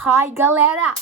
Hi, galera!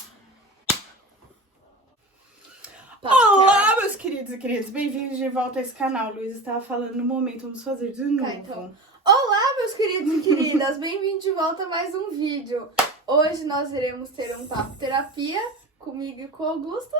Olá, meus queridos e queridas, bem-vindos de volta a esse canal. Luiz estava falando no momento, vamos fazer de novo. Então. Olá, meus queridos e queridas, bem-vindos de volta a mais um vídeo. Hoje nós iremos ter um papo terapia comigo e com o Augusto.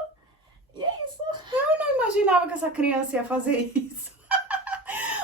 E é isso. Eu não imaginava que essa criança ia fazer isso.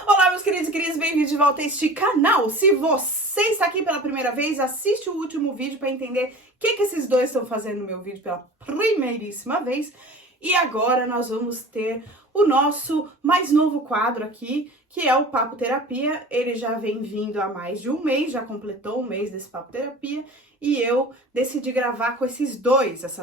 Olá, meus queridos e queridas, bem-vindos de volta a este canal. Se você está aqui pela primeira vez, assiste o último vídeo para entender o que esses dois estão fazendo no meu vídeo pela primeiríssima vez. E agora nós vamos ter o nosso mais novo quadro aqui, que é o Papo Terapia. Ele já vem vindo há mais de um mês, já completou um mês desse Papo Terapia. E eu decidi gravar com essas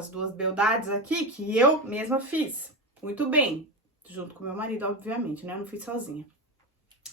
duas beldades aqui, que eu mesma fiz. Muito bem, junto com meu marido, obviamente, né? Eu não fiz sozinha.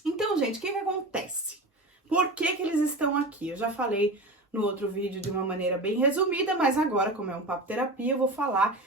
Então, gente, o que acontece? Por que eles estão aqui? Eu já falei no outro vídeo de uma maneira bem resumida, mas agora, como é um Papo Terapia, eu vou falar,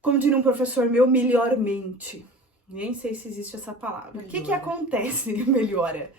como diria um professor meu, melhormente. Nem sei se existe essa palavra. O que acontece? Melhora.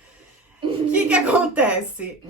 O que acontece?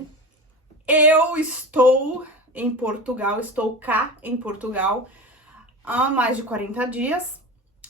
Eu estou em Portugal, estou cá em Portugal há mais de 40 dias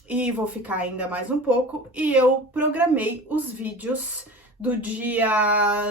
e vou ficar ainda mais um pouco. E eu programei os vídeos do dia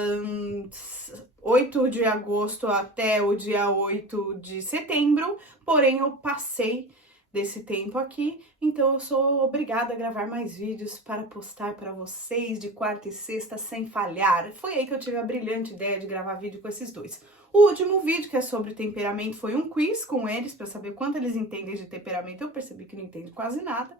8 de agosto até o dia 8 de setembro, porém eu passei desse tempo aqui, então eu sou obrigada a gravar mais vídeos para postar para vocês de quarta e sexta sem falhar. Foi aí que eu tive a brilhante ideia de gravar vídeo com esses dois. O último vídeo, que é sobre temperamento, foi um quiz com eles para saber quanto eles entendem de temperamento. Eu percebi que não entendem quase nada.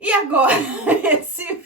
E agora, esse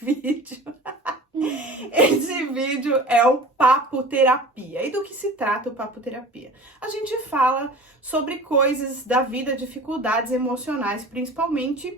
vídeo é o Papo Terapia. E do que se trata o Papo Terapia? A gente fala sobre coisas da vida, dificuldades emocionais principalmente,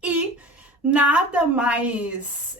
e nada mais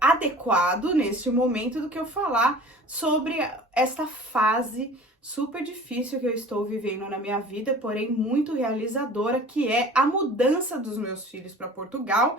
adequado neste momento do que eu falar sobre esta fase super difícil que eu estou vivendo na minha vida, porém muito realizadora, que é a mudança dos meus filhos para Portugal.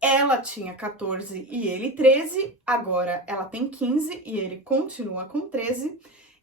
Ela tinha 14 e ele 13, agora ela tem 15 e ele continua com 13,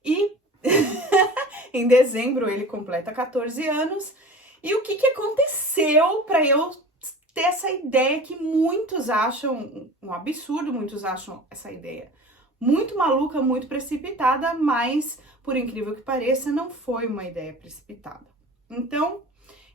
e em dezembro ele completa 14 anos. E o que aconteceu para eu ter essa ideia que muitos acham um absurdo, muitos acham essa ideia muito maluca, muito precipitada, mas, por incrível que pareça, não foi uma ideia precipitada. Então,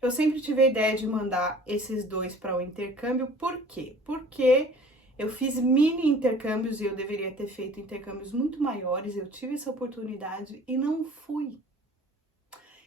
eu sempre tive a ideia de mandar esses dois para o intercâmbio. Por quê? Porque eu fiz mini intercâmbios e eu deveria ter feito intercâmbios muito maiores. Eu tive essa oportunidade e não fui.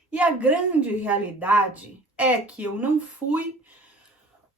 E a grande realidade é que eu não fui.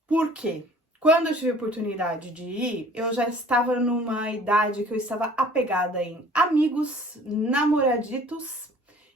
Por quê? Quando eu tive a oportunidade de ir, eu já estava numa idade que eu estava apegada em amigos, namoraditos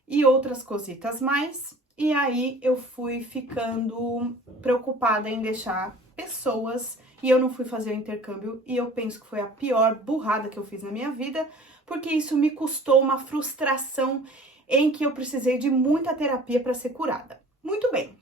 e outras cositas mais. E aí eu fui ficando preocupada em deixar pessoas e eu não fui fazer o intercâmbio. E eu penso que foi a pior burrada que eu fiz na minha vida, porque isso me custou uma frustração em que eu precisei de muita terapia para ser curada. Muito bem.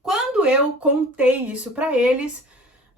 Quando eu contei isso para eles,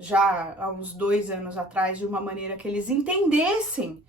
já há uns 2 anos atrás, de uma maneira que eles entendessem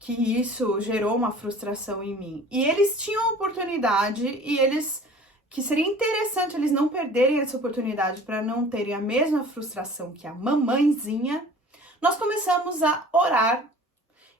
que isso gerou uma frustração em mim, e eles tinham a oportunidade, e que seria interessante eles não perderem essa oportunidade para não terem a mesma frustração que a mamãezinha, nós começamos a orar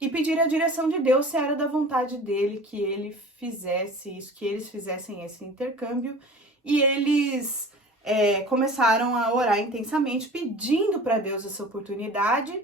e pedir a direção de Deus, se era da vontade dele que ele fizesse isso, que eles fizessem esse intercâmbio. E eles começaram a orar intensamente, pedindo para Deus essa oportunidade.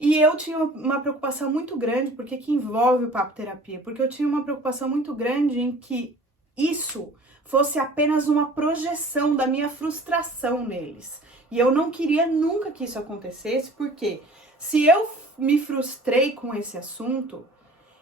E eu tinha uma preocupação muito grande, porque que envolve o Papo Terapia, porque eu tinha uma preocupação muito grande em que isso fosse apenas uma projeção da minha frustração neles. E eu não queria nunca que isso acontecesse, porque se eu me frustrei com esse assunto,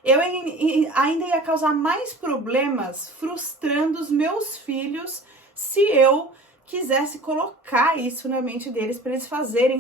eu ainda ia causar mais problemas frustrando os meus filhos se eu quisesse colocar isso na mente deles para eles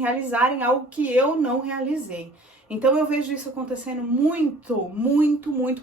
realizarem algo que eu não realizei. Então eu vejo isso acontecendo muito,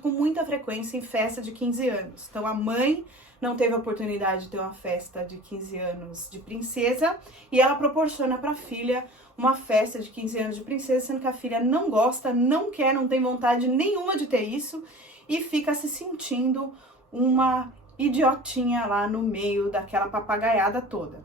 com muita frequência em festa de 15 anos. Então a mãe não teve a oportunidade de ter uma festa de 15 anos de princesa e ela proporciona para a filha uma festa de 15 anos de princesa, sendo que a filha não gosta, não quer, não tem vontade nenhuma de ter isso e fica se sentindo uma idiotinha lá no meio daquela papagaiada toda.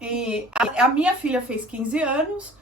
E a minha filha fez 15 anos,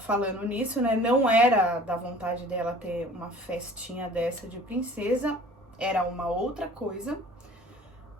falando nisso, né? Não era da vontade dela ter uma festinha dessa de princesa, era uma outra coisa,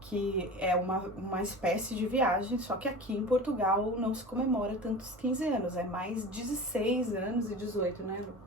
que é uma espécie de viagem, só que aqui em Portugal não se comemora tantos 15 anos, é mais 16 anos e 18, né, Lu?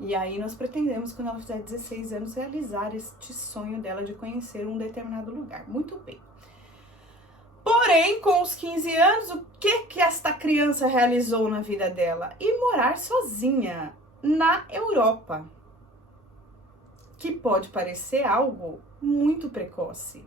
E aí nós pretendemos, quando ela fizer 16 anos, realizar este sonho dela de conhecer um determinado lugar. Muito bem. Porém, com os 15 anos, o que esta criança realizou na vida dela? Ir morar sozinha na Europa. Que pode parecer algo muito precoce,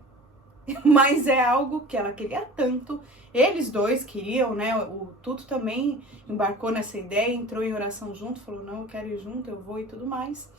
mas é algo que ela queria tanto. Eles dois queriam, né? O Tuto também embarcou nessa ideia, entrou em oração junto, falou, não, eu quero ir junto, eu vou e tudo mais.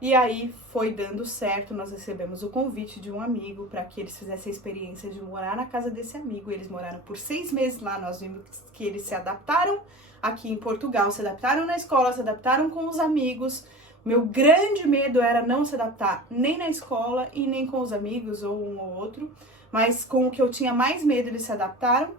E aí foi dando certo, nós recebemos o convite de um amigo para que eles fizessem a experiência de morar na casa desse amigo. Eles moraram por 6 meses lá, nós vimos que eles se adaptaram aqui em Portugal, se adaptaram na escola, se adaptaram com os amigos. Meu grande medo era não se adaptar nem na escola e nem com os amigos, ou um ou outro. Mas com o que eu tinha mais medo, eles se adaptaram.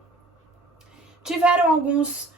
Tiveram alguns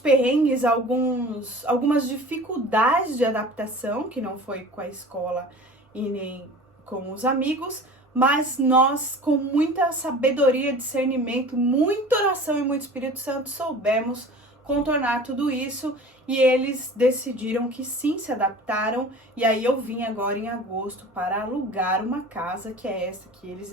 perrengues, algumas dificuldades de adaptação, que não foi com a escola e nem com os amigos. Mas nós, com muita sabedoria, discernimento, muita oração e muito Espírito Santo, soubemos contornar tudo isso, e eles decidiram que sim, se adaptaram. E aí eu vim agora em agosto para alugar uma casa, que é essa que eles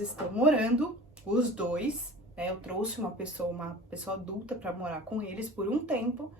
estão morando, os dois, né? Eu trouxe uma pessoa adulta para morar com eles por um tempo.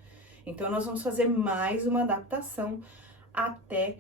Então nós vamos fazer mais uma adaptação até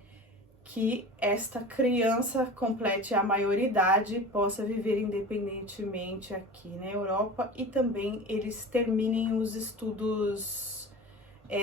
que esta criança complete a maioridade e possa viver independentemente aqui na Europa, e também eles terminem os estudos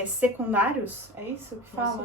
secundários, é isso que fala?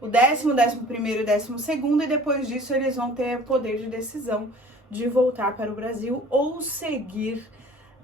O 11º e 12º, e depois disso eles vão ter poder de decisão de voltar para o Brasil ou seguir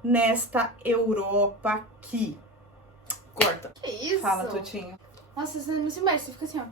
nesta Europa aqui. Corta. Que isso? Fala, Tutinho. Nossa, você não se mexe, você fica assim, ó.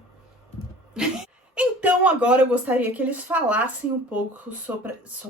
Então agora eu gostaria que eles falassem um pouco sobre essa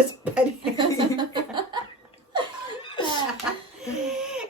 experiência.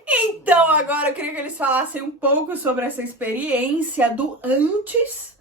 Então agora eu queria que eles falassem um pouco sobre essa experiência do antes,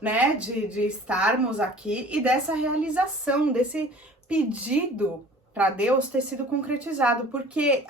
né, de estarmos aqui, e dessa realização, desse pedido para Deus ter sido concretizado, porque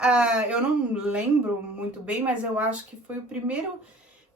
eu não lembro muito bem, mas eu acho que foi o primeiro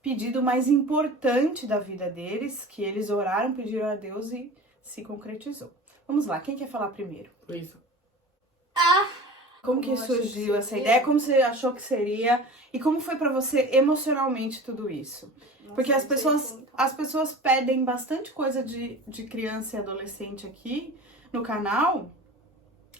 pedido mais importante da vida deles, que eles oraram, pediram a Deus e se concretizou. Vamos lá, quem quer falar primeiro? Luísa. Como que surgiu essa ideia? Como você achou que seria? E como foi pra você emocionalmente tudo isso? Nossa, porque as pessoas pedem bastante coisa de criança e adolescente aqui no canal.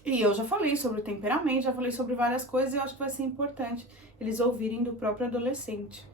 E eu já falei sobre o temperamento, já falei sobre várias coisas, e eu acho que vai ser importante eles ouvirem do próprio adolescente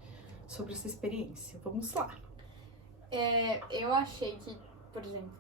sobre essa experiência. Vamos lá. Eu achei que, por exemplo,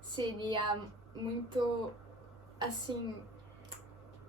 seria muito, assim,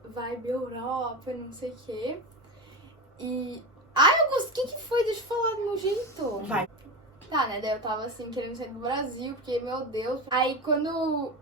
vibe Europa, não sei o quê. E... Augusto, o que foi? Deixa eu falar do meu jeito. Vai. Tá, né? Daí eu tava, assim, querendo sair do Brasil, porque, meu Deus... Aí, quando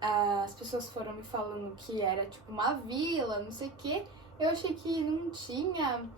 as pessoas foram me falando que era, tipo, uma vila, não sei o quê, eu achei que não tinha...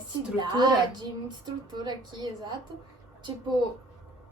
cidade, muita estrutura aqui, exato. Tipo,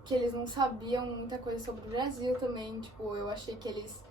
que eles não sabiam muita coisa sobre o Brasil também. Tipo, eu achei que eles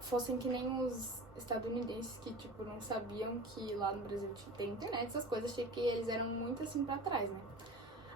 fossem que nem os estadunidenses, que, tipo, não sabiam que lá no Brasil tem internet, essas coisas. Achei que eles eram muito, assim, pra trás, né?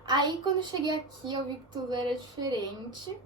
Aí, quando eu cheguei aqui, eu vi que tudo era diferente.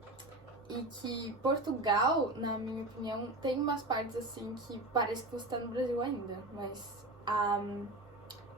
E que Portugal, na minha opinião, tem umas partes, assim, que parece que você tá no Brasil ainda. Mas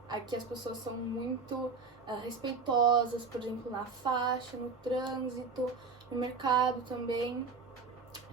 aqui as pessoas são muito respeitosas, por exemplo, na faixa, no trânsito, no mercado também.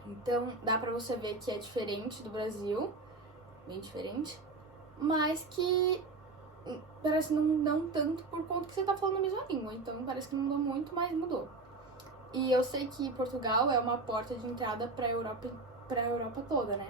Então, dá pra você ver que é diferente do Brasil, bem diferente, mas que parece não tanto por conta que você tá falando a mesma língua. Então, parece que não mudou muito, mas mudou. E eu sei que Portugal é uma porta de entrada pra Europa toda, né?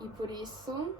E por isso...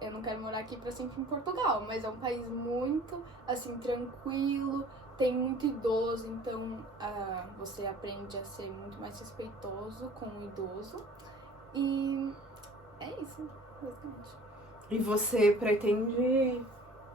eu não quero morar aqui pra sempre em Portugal, mas é um país muito, assim, tranquilo, tem muito idoso, então você aprende a ser muito mais respeitoso com o idoso. E é isso, basicamente. E você pretende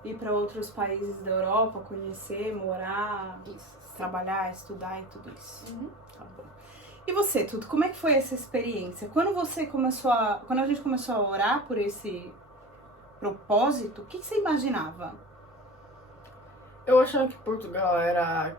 ir para outros países da Europa, conhecer, morar, Isso. trabalhar, estudar e tudo isso? Uhum. Tá bom. E você, Tuto, como é que foi essa experiência? Quando a gente começou a orar por esse propósito, o que você imaginava? Eu achava que Portugal era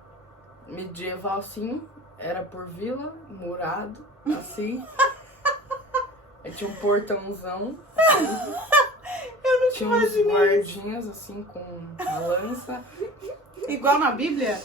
medieval, assim, era por vila, murado, assim. Aí tinha um portãozão, assim. Eu não Tinha uns guardinhas, assim, com a lança. Igual na Bíblia?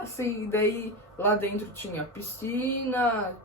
Assim, daí lá dentro tinha piscina,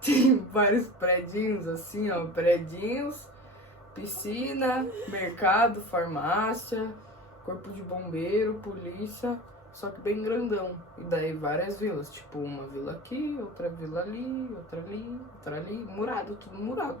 tinha vários predinhos, assim, ó, predinhos, piscina, mercado, farmácia, corpo de bombeiro, polícia, só que bem grandão. E daí várias vilas, tipo uma vila aqui, outra vila ali, outra ali, murado, tudo murado.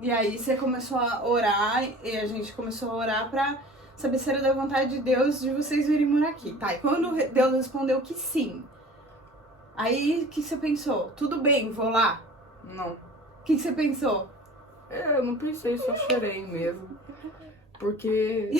E aí você começou a orar e a gente começou a orar pra saber se era da vontade de Deus de vocês virem morar aqui. Tá, e quando Deus respondeu que sim, aí o que você pensou? Tudo bem, vou lá. Não. O que você pensou? Eu não pensei, só chorei mesmo. Porque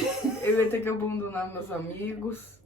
eu ia ter que abandonar meus amigos.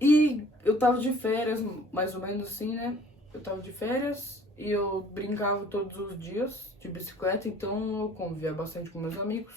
E eu tava de férias, mais ou menos assim, né? Eu tava de férias e eu brincava todos os dias de bicicleta, então eu convivia bastante com meus amigos.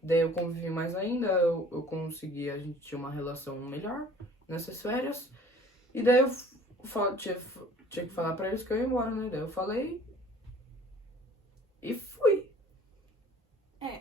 Daí eu convivi mais ainda, eu consegui, a gente tinha uma relação melhor nessas férias. E daí eu tinha que falar pra eles que eu ia embora, né? Daí eu falei e fui.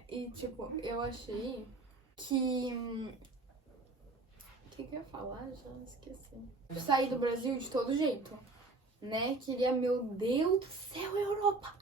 E tipo, eu achei que... O que eu ia falar? Já esqueci. Saí do Brasil de todo jeito, né? Queria, meu Deus do céu, Europa!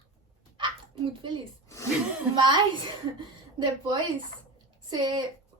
Muito feliz. Mas, depois,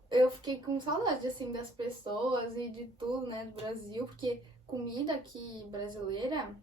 eu fiquei com saudade, assim, das pessoas e de tudo, né? Do Brasil, porque comida aqui brasileira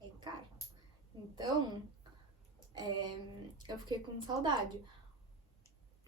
é cara. Então... eu fiquei com saudade.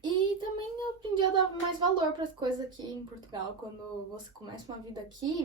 E também eu aprendi a dar mais valor para as coisas aqui em Portugal. Quando você começa uma vida aqui,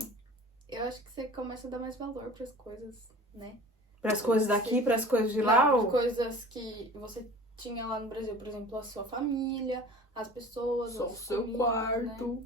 eu acho que você começa a dar mais valor para as coisas, né? Para as coisas daqui, para as coisas de lá? As coisas que você tinha lá no Brasil, por exemplo, a sua família, as pessoas, Só o seu comidas, quarto. né?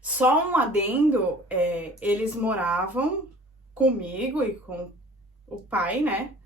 Só um adendo, eles moravam comigo e com o pai, né?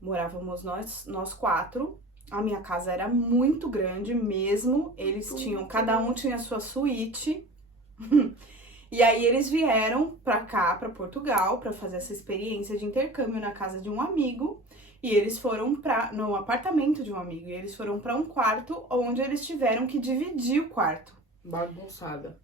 Morávamos nós quatro. A minha casa era muito grande mesmo. Eles tinham, cada um tinha a sua suíte. E aí eles vieram pra cá, pra Portugal, pra fazer essa experiência de intercâmbio na casa de um amigo. E eles foram no apartamento de um amigo. E eles foram pra um quarto onde eles tiveram que dividir o quarto. Bagunçada.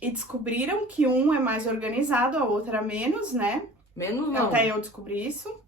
E descobriram que um é mais organizado, a outra menos, né? Menos não. Até eu descobri isso.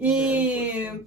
E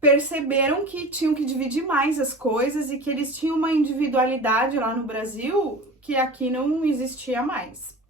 perceberam que tinham que dividir mais as coisas e que eles tinham uma individualidade lá no Brasil que aqui não existia mais.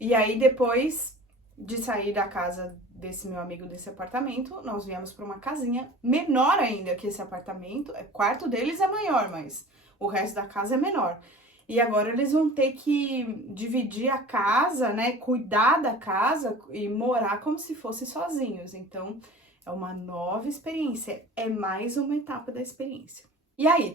E aí, depois de sair da casa desse meu amigo, desse apartamento, nós viemos para uma casinha menor ainda que esse apartamento. O quarto deles é maior, mas o resto da casa é menor. E agora eles vão ter que dividir a casa, né? Cuidar da casa e morar como se fossem sozinhos. Então, é uma nova experiência. É mais uma etapa da experiência. E aí,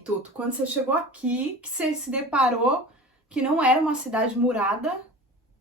Tuto, quando você chegou aqui, que você se deparou que não era uma cidade murada,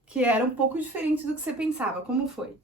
que era um pouco diferente do que você pensava. Como foi?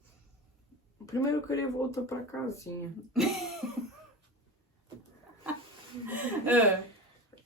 Primeiro eu queria voltar pra casinha.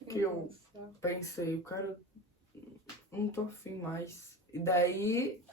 Que eu pensei, cara, não tô afim mais. E daí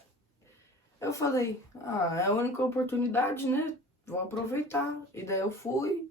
eu falei, é a única oportunidade, né? Vou aproveitar. E daí eu fui.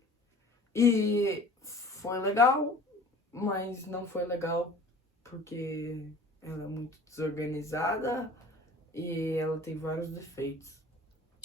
E foi legal, mas não foi legal porque ela é muito desorganizada e ela tem vários defeitos.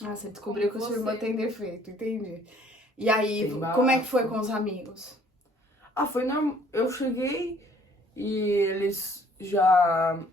Ah, você descobriu que o seu irmão tem defeito, entendi. E aí, Tem como é que foi bafo. com os amigos? Foi eu cheguei e eles já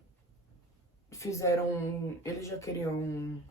fizeram, eles já queriam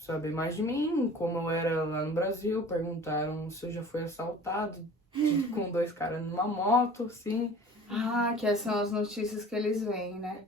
saber mais de mim, como eu era lá no Brasil. Perguntaram se eu já fui assaltado com 2 caras numa moto, assim. Ah, que essas são as notícias que eles veem, né?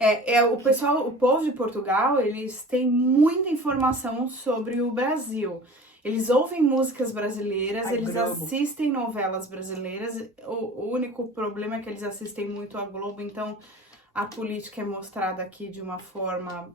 É, O pessoal, o povo de Portugal, eles têm muita informação sobre o Brasil. Eles ouvem músicas brasileiras, A eles Globo. assistem novelas brasileiras. O único problema é que eles assistem muito a Globo, então a política é mostrada aqui de uma forma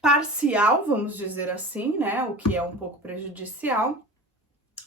parcial, vamos dizer assim, né? O que é um pouco prejudicial.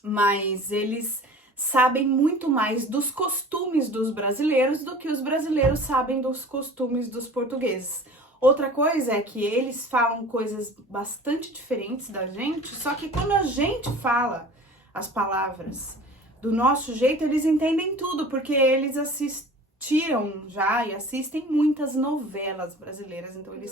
Mas eles sabem muito mais dos costumes dos brasileiros do que os brasileiros sabem dos costumes dos portugueses. Outra coisa é que eles falam coisas bastante diferentes da gente, só que quando a gente fala as palavras do nosso jeito, eles entendem tudo, porque eles assistiram já e assistem muitas novelas brasileiras, então eles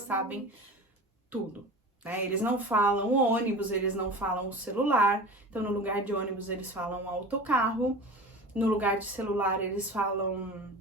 sabem tudo. Né? Eles não falam ônibus, eles não falam celular, então no lugar de ônibus eles falam autocarro, no lugar de celular eles falam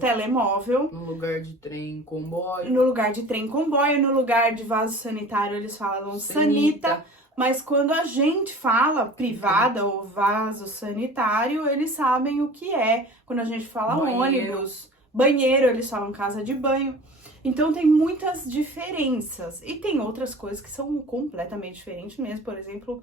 telemóvel, no lugar de trem, comboio. no lugar de trem comboio, no lugar de vaso sanitário eles falam sanita, mas quando a gente fala privada ou vaso sanitário, eles sabem o que é. Quando a gente fala Banheiro. ônibus, banheiro, eles falam casa de banho. Então tem muitas diferenças. E tem outras coisas que são completamente diferentes mesmo. Por exemplo,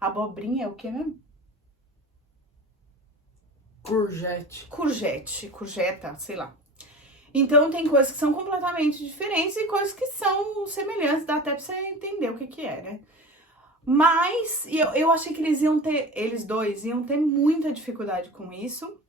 abobrinha é o que mesmo? Courgette, sei lá. Então tem coisas que são completamente diferentes e coisas que são semelhantes, dá até pra você entender o que é, né? Mas eu achei que eles dois iam ter muita dificuldade com isso.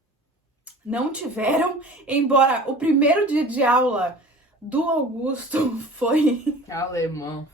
Não tiveram, embora o primeiro dia de aula do Augusto foi alemão.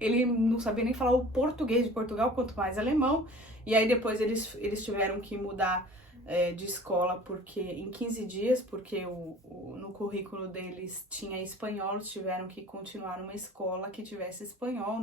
Ele não sabia nem falar o português de Portugal, quanto mais alemão. E aí depois eles tiveram que mudar de escola porque em 15 dias, porque no currículo deles tinha espanhol, eles tiveram que continuar numa escola que tivesse espanhol,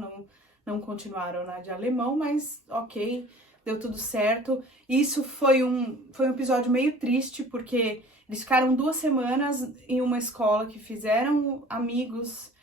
não continuaram na de alemão, mas ok, deu tudo certo. Isso foi um episódio meio triste, porque eles ficaram 2 semanas em uma escola que fizeram amigos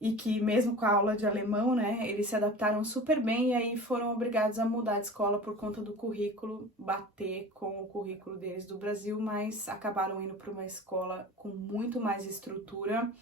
e que mesmo com a aula de alemão, né, eles se adaptaram super bem e aí foram obrigados a mudar de escola por conta do currículo, bater com o currículo deles do Brasil, mas acabaram indo para uma escola com muito mais estrutura,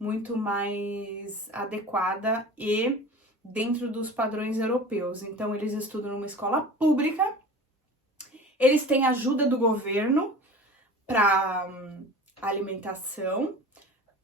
muito mais adequada e dentro dos padrões europeus. Então eles estudam numa escola pública, eles têm ajuda do governo para alimentação,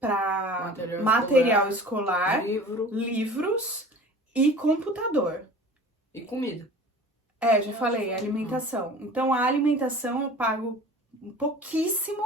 para material escolar, livros e computador. E comida. Já falei, alimentação. Então a alimentação eu pago pouquíssimo,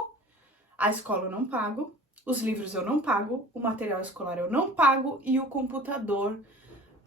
a escola eu não pago, os livros eu não pago, o material escolar eu não pago e o computador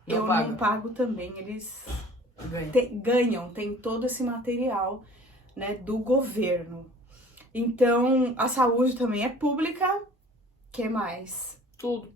eu não pago também. Eles ganham, tem todo esse material, né, do governo. Então, a saúde também é pública. Que mais? Tudo.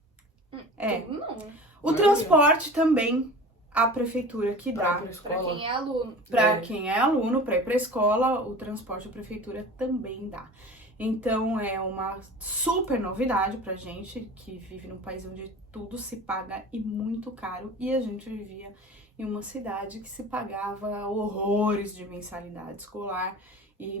Tudo não. O transporte também, a prefeitura que dá. Pra quem é aluno. Quem é aluno, pra ir pra escola, o transporte a prefeitura também dá. Então, é uma super novidade pra gente, que vive num país onde tudo se paga e muito caro. E a gente vivia em uma cidade que se pagava horrores de mensalidade escolar e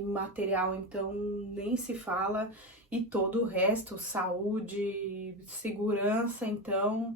material, então nem se fala. E todo o resto, saúde, segurança, então...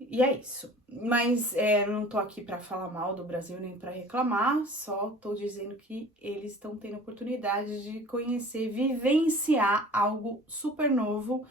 E é isso. Mas não tô aqui pra falar mal do Brasil nem pra reclamar, só tô dizendo que eles estão tendo oportunidade de conhecer, vivenciar algo super novo.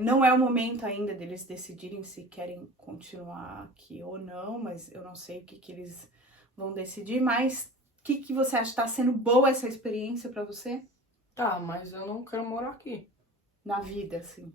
Não é o momento ainda deles decidirem se querem continuar aqui ou não, mas eu não sei o que eles vão decidir. Mas o que você acha? Tá sendo boa essa experiência pra você? Tá, mas eu não quero morar aqui. Na vida, assim.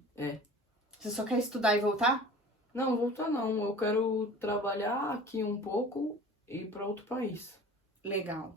Você só quer estudar e voltar? Não, voltar não. Eu quero trabalhar aqui um pouco e ir pra outro país. Legal.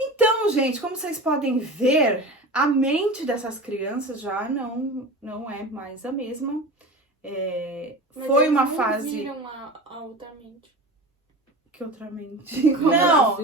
Então, gente, como vocês podem ver, a mente dessas crianças já não é mais a mesma. Mas foi eles uma não fase... viram a outra mente. Que outra mente? Não!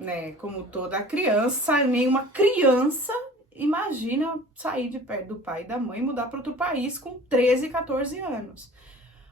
Né, como toda criança, nenhuma criança imagina sair de perto do pai e da mãe e mudar para outro país com 13, 14 anos.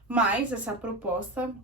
Mas essa proposta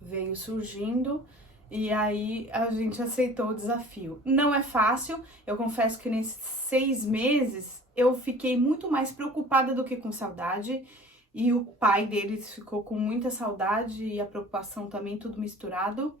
veio surgindo e aí a gente aceitou o desafio. Não é fácil, eu confesso que nesses 6 meses eu fiquei muito mais preocupada do que com saudade. E o pai deles ficou com muita saudade e a preocupação também, tudo misturado.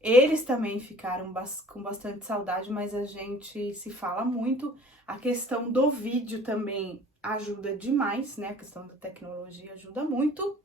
Eles também ficaram com bastante saudade, mas a gente se fala muito. A questão do vídeo também ajuda demais, né? A questão da tecnologia ajuda muito.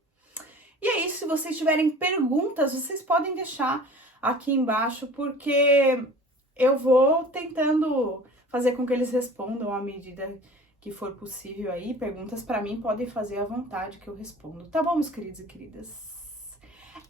E é isso, se vocês tiverem perguntas, vocês podem deixar aqui embaixo, porque eu vou tentando fazer com que eles respondam à medida que for possível aí. Perguntas pra mim podem fazer à vontade que eu respondo. Tá bom, meus queridos e queridas?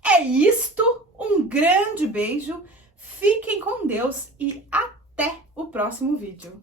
É isto, um grande beijo, fiquem com Deus e até o próximo vídeo.